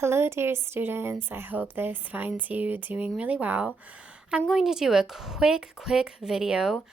Hello, dear students. I hope this finds you doing really well. I'm going to do a quick video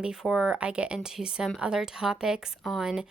before I get into some other topics on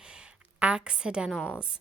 accidentals.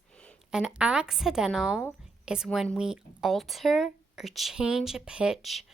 An accidental is when we alter or change a pitch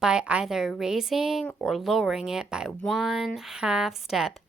by either raising or lowering it by 1/2 step.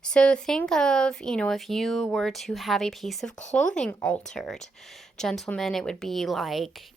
So think of, if you were to have a piece of clothing altered. Gentlemen, it would be like,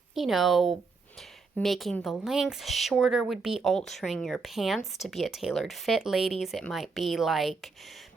making the length shorter would be altering your pants to be a tailored fit. Ladies, it might be like,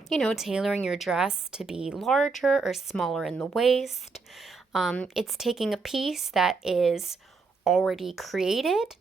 tailoring your dress to be larger or smaller in the waist. It's taking a piece that is already created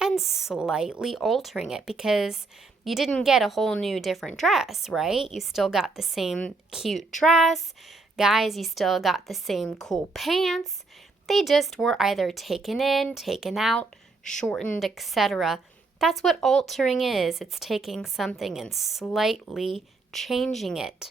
and slightly altering it because you didn't get a whole new different dress, right? You still got the same cute dress. Guys, you still got the same cool pants. They just were either taken in, taken out, shortened, etc. That's what altering is. It's taking something and slightly changing it.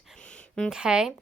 Okay?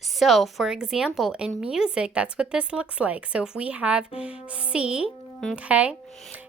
So, for example, in music, that's what this looks like. So if we have C, okay,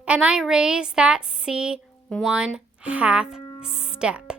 and I raise that C 1/2 step.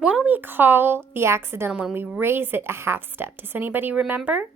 What do we call the accidental when we raise it a 1/2 step? Does anybody remember?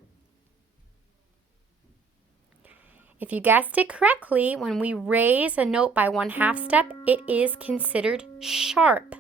If you guessed it correctly, when we raise a note by 1/2 step, it is considered sharp.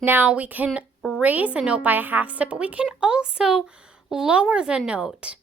Now, we can raise a note by a 1/2 step, but we can also lower the note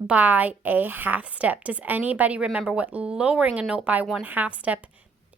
by a 1/2 step. Does anybody remember what lowering a note by 1/2 step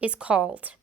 is called?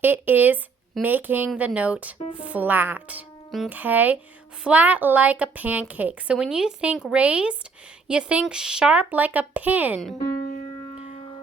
It is making the note flat, okay? Flat like a pancake. So when you think raised, you think sharp like a pin.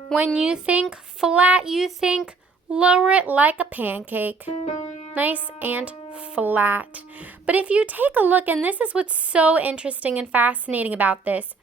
When you think flat, you think lower it like a pancake. Nice and flat. But if you take a look, and this is what's so interesting and fascinating about this.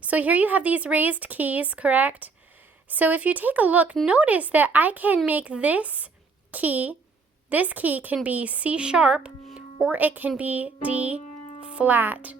So here you have these raised keys, correct? So if you take a look, notice that I can make this key can be C sharp or it can be D flat.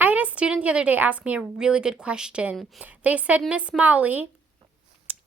I had a student the other day ask me a really good question. They said, Miss Molly,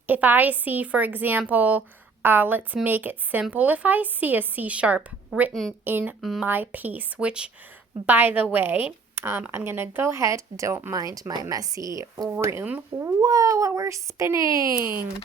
if I see, for example, let's make it simple. If I see a C sharp written in my piece, which, by the way, I'm going to go ahead. Don't mind my messy room. Whoa, we're spinning.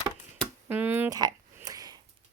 Okay.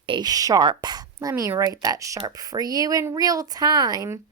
A sharp. Let me write that sharp for you in real time.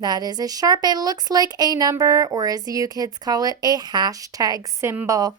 That is a sharp. It looks like a number, or as you kids call it, a hashtag symbol.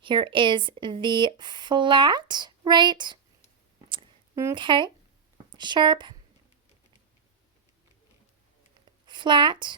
Here is the flat, right? Okay. Sharp. Flat.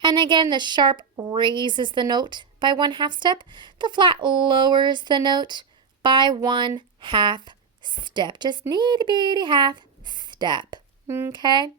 And again, the sharp raises the note by 1/2 step. The flat lowers the note by 1/2 step. Just itty bitty 1/2 step. Okay.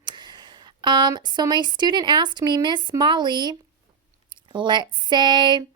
So my student asked me, Miss Molly, let's say,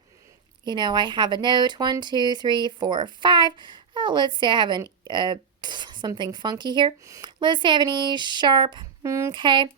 I have a note 1, 2, 3, 4, 5. Oh, let's say I have something funky here. Let's say I have an E sharp. Okay.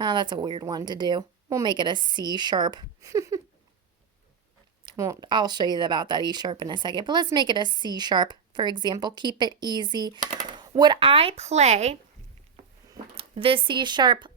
Oh, that's a weird one to do. We'll make it a C sharp. I'll show you about that E sharp in a second, but let's make it a C sharp, for example. Keep it easy. Would I play this C sharp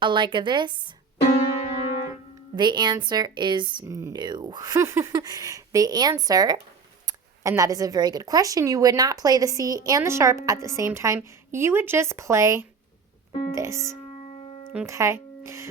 like this? The answer is no. The answer, and that is a very good question, you would not play the C and the sharp at the same time. You would just play this. Okay?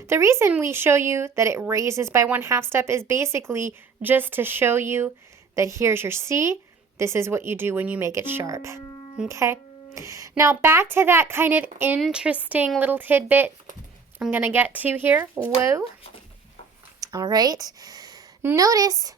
The reason we show you that it raises by 1/2 step is basically just to show you that here's your C. This is what you do when you make it sharp. Okay? Now back to that kind of interesting little tidbit I'm going to get to here. Whoa. All right. Notice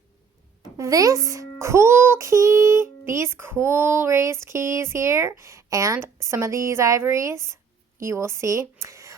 this cool key, these cool raised keys here, and some of these ivories, you will see,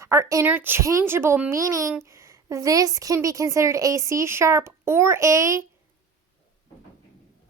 are interchangeable, meaning this can be considered a C sharp or a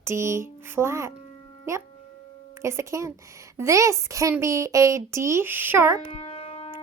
D flat. Yep. Yes, it can. This can be a D sharp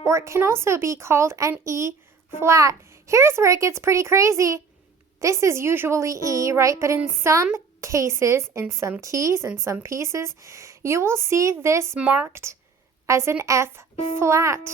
or it can also be called an E flat. Here's where it gets pretty crazy. This is usually E, right? But in some cases, in some keys, in some pieces, you will see this marked as an F flat.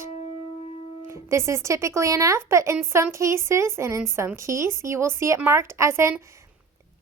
This is typically an F, but in some cases and in some keys, you will see it marked as an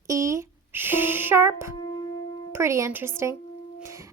E sharp. Pretty interesting.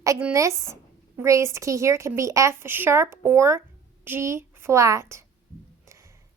And this raised key here can be F sharp or G flat.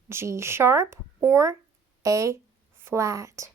G sharp or A flat.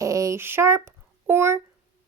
A sharp or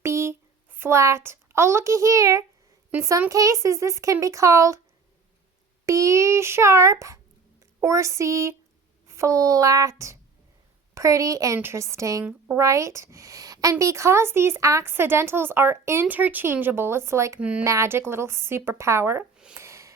B flat. Oh, looky here. In some cases, this can be called B sharp or C flat. Pretty interesting, right? And because these accidentals are interchangeable, it's like magic, little superpower.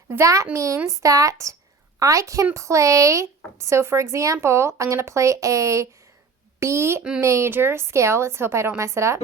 That means that I can play, so for example, I'm going to play a B major scale. Let's hope I don't mess it up.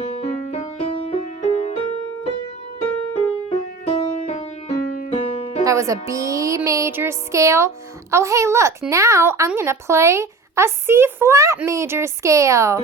That was a B major scale. Oh, hey, look, now I'm going to play a C flat major scale.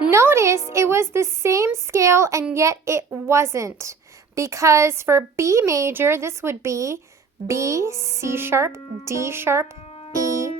Notice it was the same scale and yet it wasn't. Because for B major, this would be B, C sharp, D sharp, E,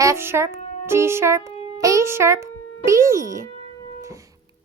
F sharp, G sharp, A sharp, B.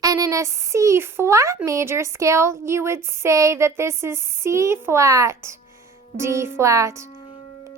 And in a C flat major scale, you would say that this is C flat, D flat,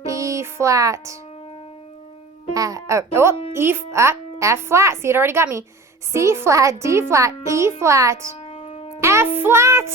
E flat, F flat. See, it already got me. C flat, D flat, E flat, F flat,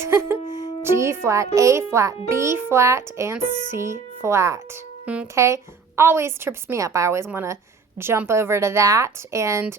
G flat, A flat, B flat, and C flat. Okay? Always trips me up. I always want to jump over to that. And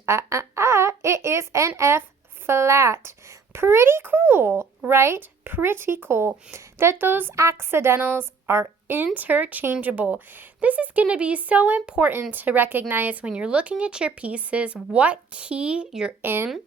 it is an F flat. Pretty cool, right? Pretty cool that those accidentals are interchangeable. This is going to be so important to recognize when you're looking at your pieces, what key you're in,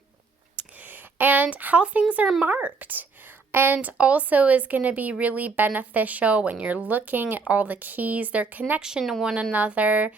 and how things are marked. And also is going to be really beneficial when you're looking at all the keys, their connection to one another,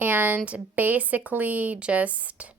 and basically just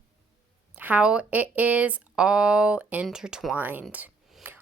how it is all intertwined.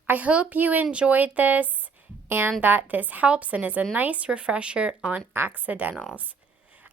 I hope you enjoyed this and that this helps and is a nice refresher on accidentals.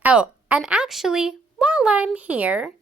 Oh, and actually, while I'm here,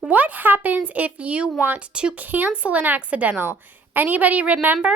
what happens if you want to cancel an accidental? Anybody remember?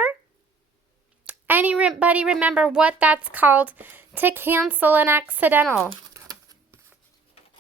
Anybody remember what that's called to cancel an accidental?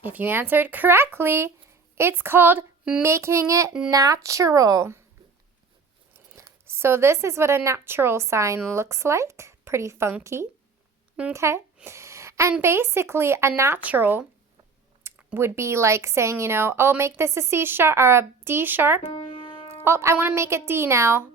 If you answered correctly, it's called making it natural. So this is what a natural sign looks like. Pretty funky. Okay? And basically, a natural would be like saying, you know, oh, make this a C sharp or a D sharp. Oh, I want to make it D now.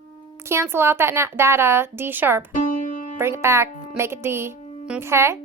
Cancel out that D sharp. Bring it back. Make it D. Okay?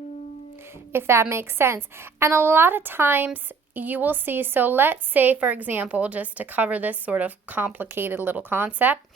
If that makes sense. And a lot of times you will see, so let's say, for example, just to cover this sort of complicated little concept,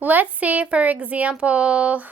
let's say, for example,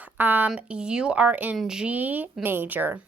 you are in G major.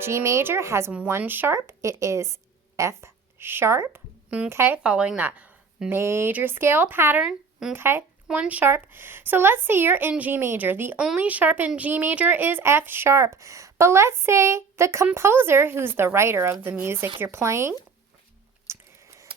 G major has one sharp. It is F sharp, okay, following that major scale pattern, okay, one sharp. So let's say you're in G major. The only sharp in G major is F sharp. But let's say the composer, who's the writer of the music you're playing,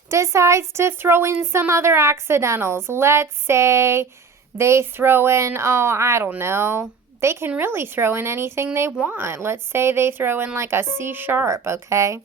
decides to throw in some other accidentals. Let's say they throw in, oh, I don't know. They can really throw in anything they want. Let's say they throw in like a C sharp, okay?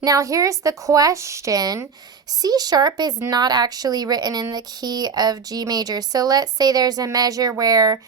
Now here's the question. C sharp is not actually written in the key of G major. So let's say there's a measure where,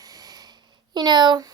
you know,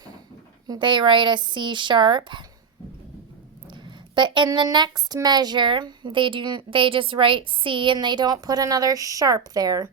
they write a C sharp. But in the next measure, they just write C and they don't put another sharp there.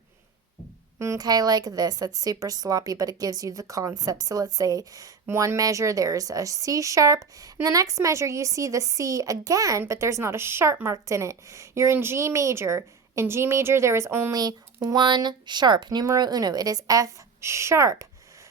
Okay, like this. That's super sloppy, but it gives you the concept. So let's say One measure, there's a C sharp. In the next measure, you see the C again, but there's not a sharp marked in it. You're in G major. In G major, there is only one sharp, numero uno. It is F sharp.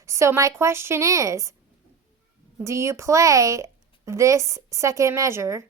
So my question is, do you play this second measure,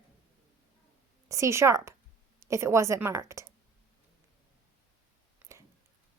C sharp, if it wasn't marked?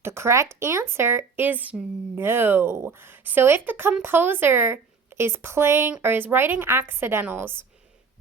The correct answer is no. So if the composer is playing or is writing accidentals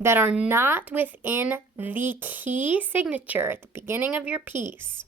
that are not within the key signature at the beginning of your piece,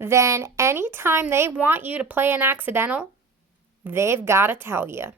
then anytime they want you to play an accidental, they've got to tell you.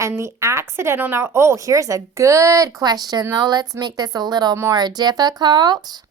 And the accidental now, oh, here's a good question though. Let's make this a little more difficult.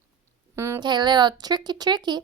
Okay, a little tricky.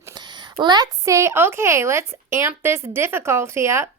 Let's say, okay, let's amp this difficulty up.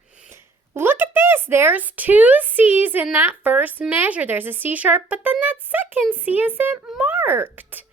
Look at this. There's two C's in that first measure. There's a C sharp, but then that second C isn't marked.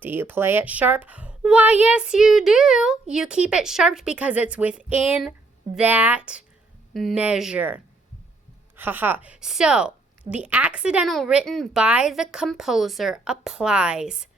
Do you play it sharp? Why, yes, you do. You keep it sharp because it's within that measure. Haha. So, the accidental written by the composer applies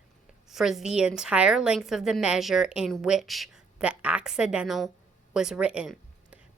for the entire length of the measure in which the accidental was written.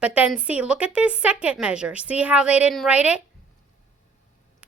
But then see, look at this second measure. See how they didn't write it?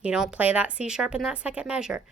You don't play that C sharp in that second measure.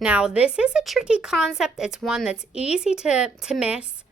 Now, this is a tricky concept. It's one that's easy to miss,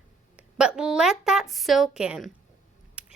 but let that soak in.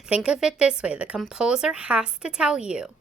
Think of it this way. The composer has to tell you.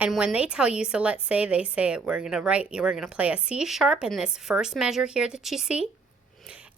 And when they tell you, so let's say they say we're going to play a C sharp in this first measure here that you see.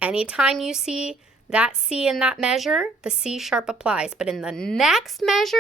Anytime you see that C in that measure, the C sharp applies. But in the next measure,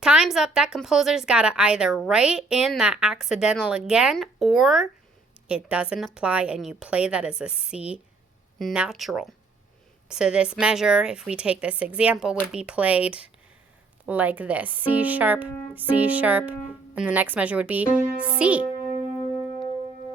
time's up. That composer's got to either write in that accidental again or it doesn't apply and you play that as a C natural. So this measure, if we take this example, would be played like this. C sharp, and the next measure would be C.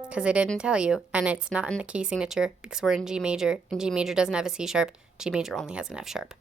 Because they didn't tell you, and it's not in the key signature because we're in G major, and G major doesn't have a C sharp. G major only has an F sharp.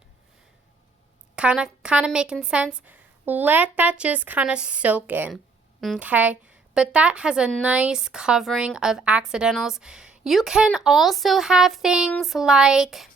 Kind of making sense? Let that just kind of soak in, okay? But that has a nice covering of accidentals. You can also have things like,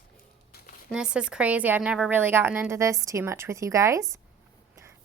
and this is crazy, I've never really gotten into this too much with you guys.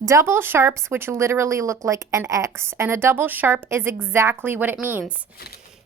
Double sharps, which literally look like an X. And a double sharp is exactly what it means.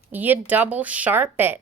You double sharp it.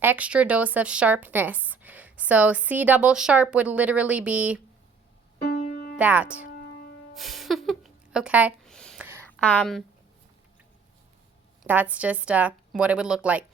Extra dose of sharpness. So C double sharp would literally be that. Okay? That's just what it would look like.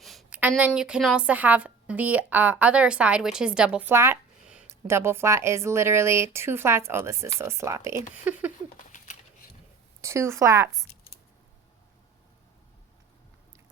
And then you can also have the other side, which is double flat. Double flat is literally two flats. Oh, this is so sloppy. Two flats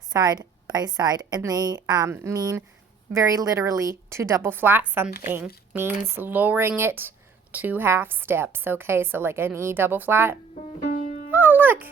side by side. And they mean very literally to double flat something. Means lowering it 2 half steps. Okay, so like an E double flat. Oh, look.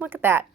Look at that.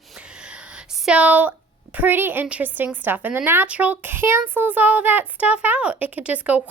So pretty interesting stuff. And the natural cancels all that stuff out. It could just go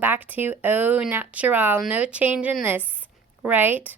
back to au natural. No change in this, right?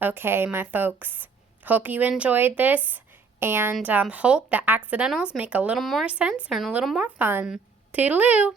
Okay, my folks. Hope you enjoyed this and hope that accidentals make a little more sense and a little more fun. Toodaloo.